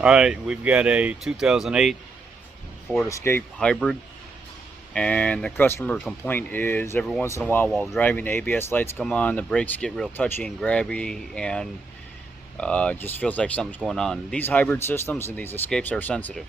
All right, we've got a 2008 Ford Escape Hybrid, and the customer complaint is every once in a while driving, the ABS lights come on, the brakes get real touchy and grabby, and just feels like something's going on. These hybrid systems and these Escapes are sensitive.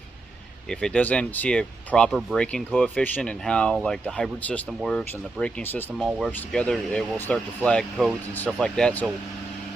If it doesn't see a proper braking coefficient and how like the hybrid system works and the braking system all works together, it will start to flag codes and stuff like that. So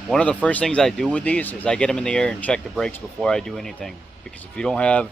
one of the first things I do with these is I get them in the air and check the brakes before I do anything. Because if you don't have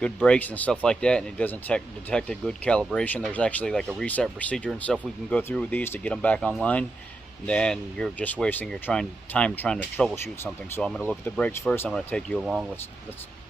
good brakes and stuff like that and it doesn't detect a good calibration, there's actually like a reset procedure and stuff we can go through with these to get them back online. Then you're just wasting your time trying to troubleshoot something. So I'm going to look at the brakes first. I'm going to take you along. Let's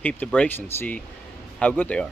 peep the brakes and see how good they are.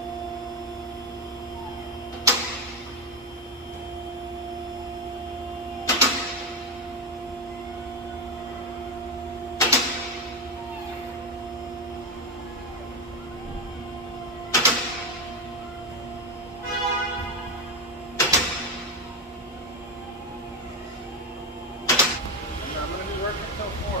I'm going to be working until 4.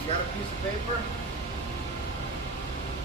You got a piece of paper?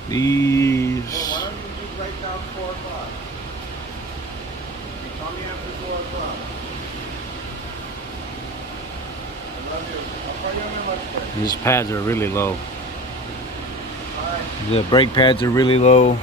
These. Well, why don't you just write down 4 o'clock? You call me after 4 o'clock. I love you. I'll call you on your lunch break. These pads are really low. Bye. The brake pads are really low.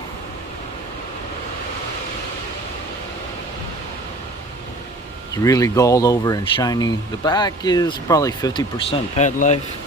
It's really galled over and shiny. The back is probably 50% pad life.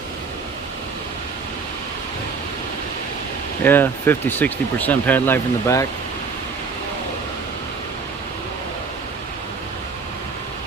Yeah, 50-60% pad life in the back.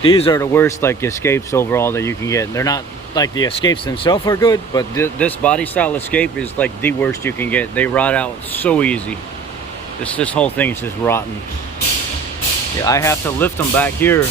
These are the worst like Escapes overall that you can get. They're not like the Escapes themselves are good, but this body style Escape is like the worst you can get. They rot out so easy. This whole thing is just rotten. Yeah, I have to lift them back here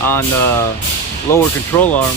on the lower control arm,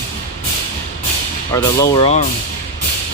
or the lower arm.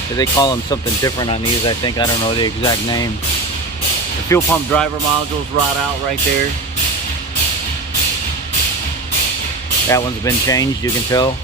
They call them something different on these, I think. I don't know the exact name. The fuel pump driver modules rot out right there. That one's been changed, you can tell.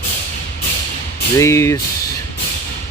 These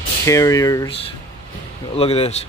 carriers, look at this.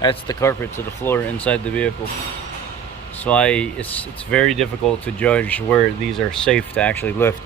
That's the carpet to the floor inside the vehicle. So it's very difficult to judge where these are safe to actually lift.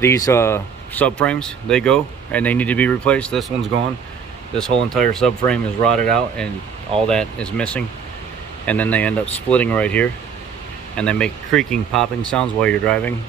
These subframes, they go and they need to be replaced. This one's gone. This whole entire subframe is rotted out and all that is missing. And then they end up splitting right here. And they make creaking, popping sounds while you're driving.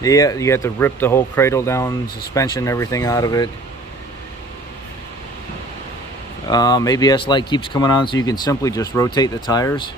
Yeah, you have to rip the whole cradle down, suspension, everything out of it. ABS light keeps coming on, so you can simply just rotate the tires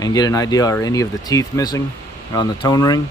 and get an idea, are any of the teeth missing on the tone ring.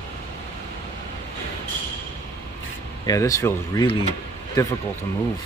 Yeah, this feels really difficult to move.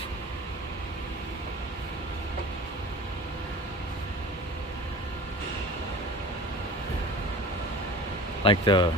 Like the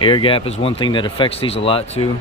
air gap is one thing that affects these a lot too.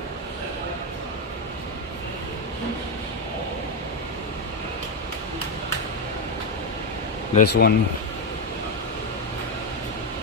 This one,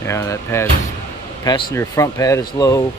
yeah, that pad, passenger front pad is low.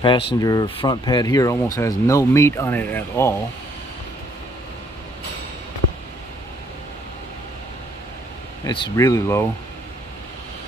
Passenger front pad here almost has no meat on it at all. It's really low.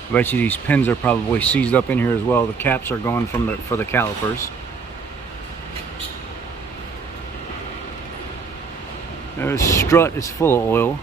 I bet you these pins are probably seized up in here as well. The caps are gone from for the calipers. The strut is full of oil.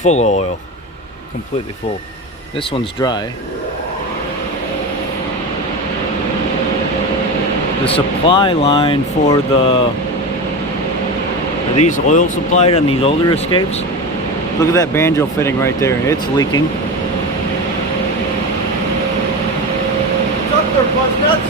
Full of oil. Completely full. This one's dry. The supply line for these oil supplied on these older Escapes, Look at that banjo fitting right there. It's leaking. What's up there, buzz nuts?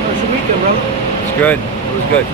How's your weekend, brother? It's good. It was good.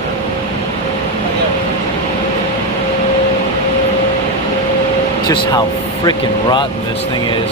Just how freaking rotten this thing is.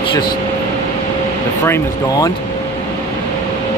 It's just, the frame is gone.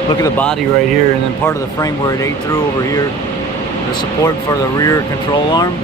Look at the body right here, and then part of the frame where it ate through over here, the support for the rear control arm.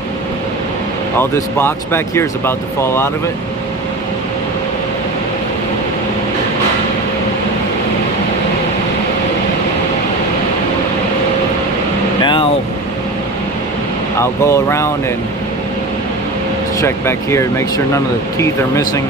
All this box back here is about to fall out of it. Now I'll go around and check back here and make sure none of the teeth are missing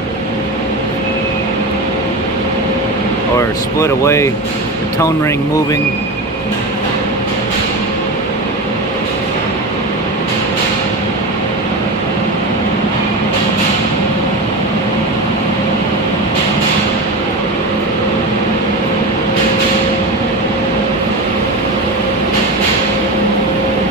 or split away, the tone ring moving.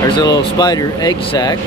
There's a little spider egg sac.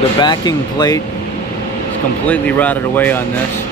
The backing plate is completely rotted away on this.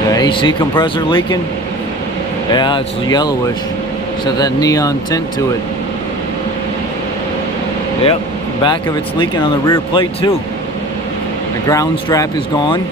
The AC compressor leaking. Yeah, it's yellowish. It's got that neon tint to it. Yep, the back of it's leaking on the rear plate too. The ground strap is gone.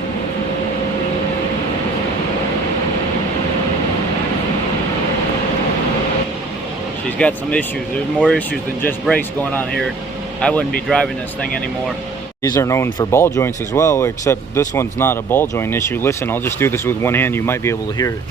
She's got some issues. There's more issues than just brakes going on here. I wouldn't be driving this thing anymore. These are known for ball joints as well, except this one's not a ball joint issue. Listen, I'll just do this with one hand. You might be able to hear it.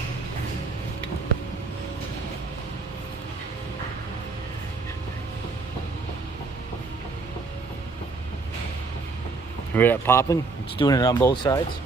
Hear that popping? It's doing it on both sides.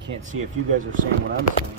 Can't see if you guys are saying what I'm saying.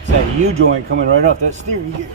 It's that U-joint coming right off that steering gear.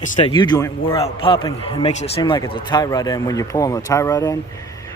It's that U-joint wore out popping. It makes it seem like it's a tie rod end. When you pull on the tie rod end,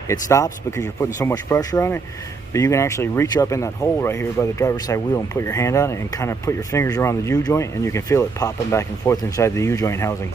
it stops because you're putting so much pressure on it. But you can actually reach up in that hole right here by the driver's side wheel and put your hand on it and kind of put your fingers around the U-joint, and you can feel it popping back and forth inside the U-joint housing.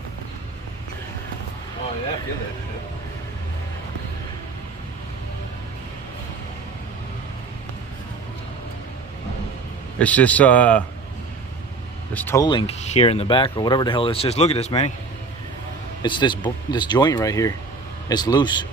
Oh yeah, I feel that shit. It's just this toe link here in the back or whatever the hell this is. Look at this, Manny. It's this joint right here. It's loose.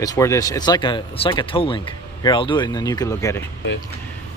It's where this, it's like a toe link. Here, I'll do it and then you can look at it.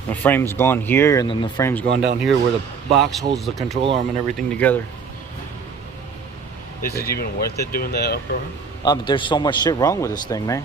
The frame's gone here, and then the frame's gone down here where the box holds the control arm and everything together. Is it even worth it doing that upper? But there's so much shit wrong with this thing, man.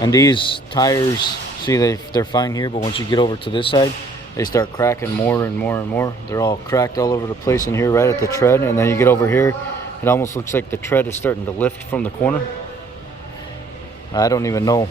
And these tires, see, they're fine here, but once you get over to this side, they start cracking more and more and more. They're all cracked all over the place in here right at the tread, and then you get over here, it almost looks like the tread is starting to lift from the corner. I don't even know.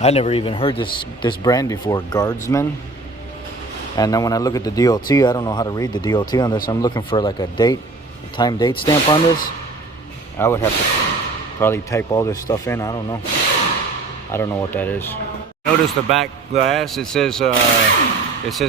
I never even heard this brand before, Guardsman. And then when I look at the DOT, I don't know how to read the DOT on this. I'm looking for like a time date stamp on this. I would have to probably type all this stuff in. I don't know. I don't know what that is. Notice the back glass. It says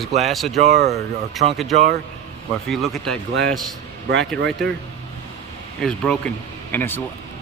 glass ajar or trunk ajar. But if you look at that glass bracket right there, it's broken, and it's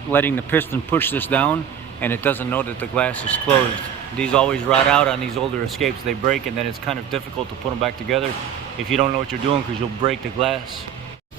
letting the piston push this down, and it doesn't know that the glass is closed. These always rot out on these older Escapes. They break, and then it's kind of difficult to put them back together if you don't know what you're doing, because you'll break the glass.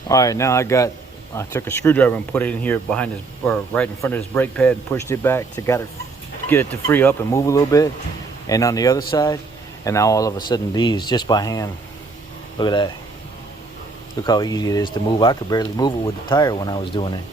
All right, now I took a screwdriver and put it in here behind his, or right in front of his brake pad, and pushed it back to get it to free up and move a little bit. And on the other side, and now all of a sudden these, just by hand, look at that. Look how easy it is to move. I could barely move it with the tire when I was doing it.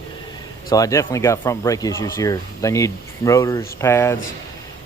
So I definitely got front brake issues here. They need rotors, pads.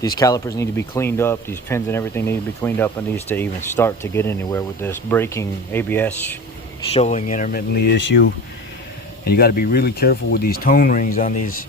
These calipers need to be cleaned up. These pins and everything need to be cleaned up, and these to even start to get anywhere with this braking ABS showing intermittently issue. And you got to be really careful with these tone rings on these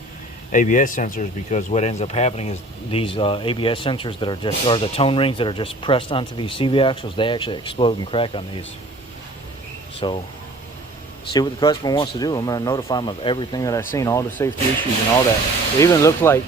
ABS sensors, because what ends up happening is these ABS sensors that are just, or the tone rings that are just pressed onto these CV axles, they actually explode and crack on these. So see what the customer wants to do. I'm going to notify them of everything that I've seen, all the safety issues and all that. It even looks like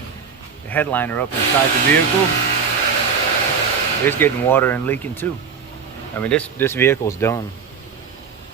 the headliner up inside the vehicle is getting water and leaking too. I mean, this vehicle's done.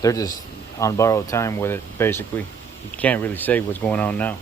They're just on borrowed time with it, basically. You can't really say what's going on now.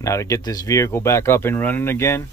Now, to get this vehicle back up and running again,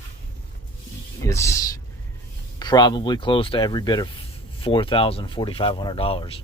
it's probably close to every bit of $4,000, $4,500.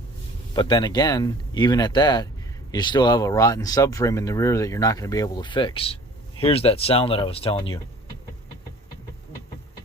But then again, even at that, you still have a rotten subframe in the rear that you're not going to be able to fix. Here's that sound that I was telling you.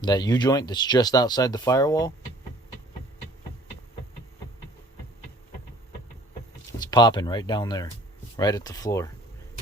That U-joint that's just outside the firewall. It's popping right down there, right at the floor,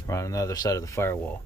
right on the other side of the firewall.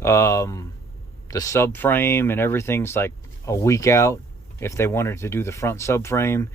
The subframe and everything's like a week out if they wanted to do the front subframe.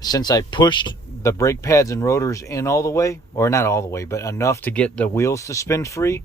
Since I pushed the brake pads and rotors in all the way, or not all the way, but enough to get the wheels to spin free,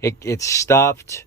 it stopped.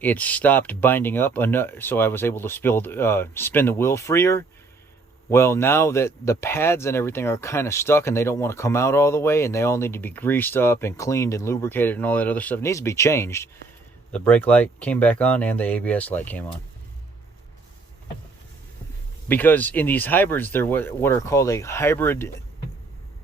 It stopped binding up enough, so I was able to spin the wheel freer. Well, now that the pads and everything are kind of stuck and they don't want to come out all the way, and they all need to be greased up and cleaned and lubricated and all that other stuff, it needs to be changed. The brake light came back on and the ABS light came on. Because in these hybrids, they're what are called a hybrid.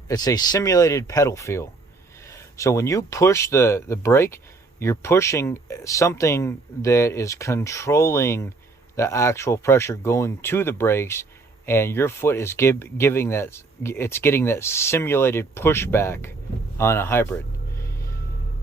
It's a simulated pedal feel. So when you push the brake, you're pushing something that is controlling the actual pressure going to the brakes, and your foot is getting that simulated pushback on a hybrid.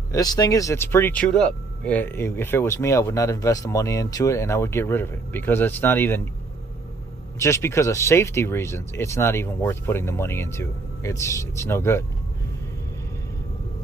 This thing it's pretty chewed up. If it was me, I would not invest the money into it, and I would get rid of it, because it's not even, just because of safety reasons, it's not even worth putting the money into. It's no good.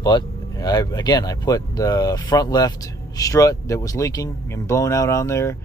But I put the front left strut that was leaking and blown out on there.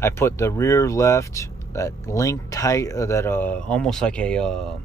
I put the rear left, that link tight, almost like a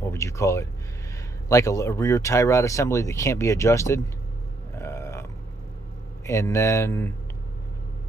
what would you call it? Like a rear tie rod assembly that can't be adjusted. And then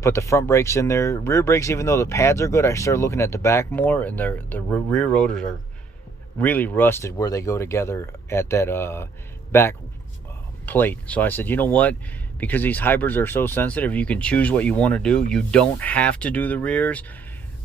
put the front brakes in there. Rear brakes, even though the pads are good, I started looking at the back more, and the rear rotors are really rusted where they go together at that back plate. So I said, you know what? Because these hybrids are so sensitive, you can choose what you want to do. You don't have to do the rears,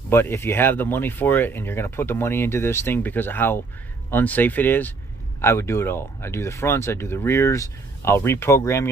but if you have the money for it and you're going to put the money into this thing because of how unsafe it is, I would do it all. I do the fronts, I do the rears. I'll reprogram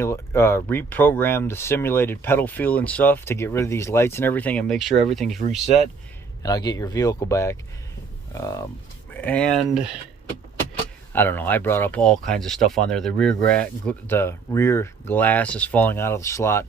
the simulated pedal feel and stuff to get rid of these lights and everything, and make sure everything's reset, and I'll get your vehicle back. And I don't know, I brought up all kinds of stuff on there. The rear glass is falling out of the slot.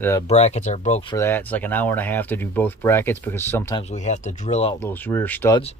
The brackets are broke for that. It's like an hour and a half to do both brackets, because sometimes we have to drill out those rear studs.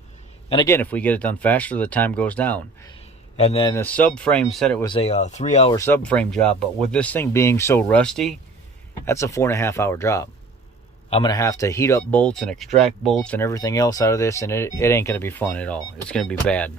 And again, if we get it done faster, the time goes down. And then the subframe said it was a 3-hour subframe job, but with this thing being so rusty, that's a 4.5-hour job. I'm going to have to heat up bolts and extract bolts and everything else out of this, and it ain't going to be fun at all. It's going to be bad.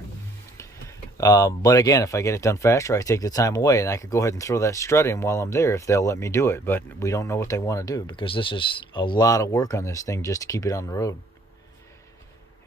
But again, if I get it done faster, I take the time away, and I could go ahead and throw that strut in while I'm there if they'll let me do it. But we don't know what they want to do, because this is a lot of work on this thing just to keep it on the road.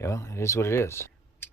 Well, it is what it is.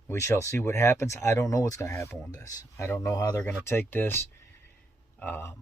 We shall see what happens. I don't know what's going to happen with this. I don't know how they're going to take this. I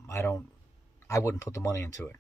wouldn't put the money into it.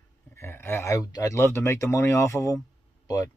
I'd love to make the money off of them, but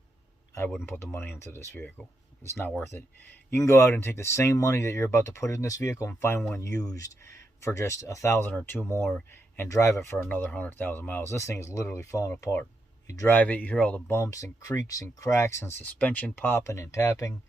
I wouldn't put the money into this vehicle. It's not worth it. You can go out and take the same money that you're about to put in this vehicle and find one used for just 1,000 or two more and drive it for another 100,000 miles. This thing is literally falling apart. You drive it, you hear all the bumps and creaks and cracks and suspension popping and tapping.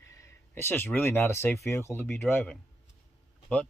It's just really not a safe vehicle to be driving. But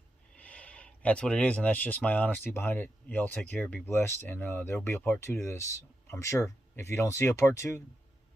that's what it is, and that's just my honesty behind it. Y'all take care, be blessed, and there'll be a part 2 to this, I'm sure. If you don't see a part 2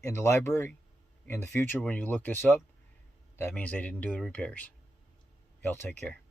in the library in the future when you look this up, that means they didn't do the repairs. Y'all take care.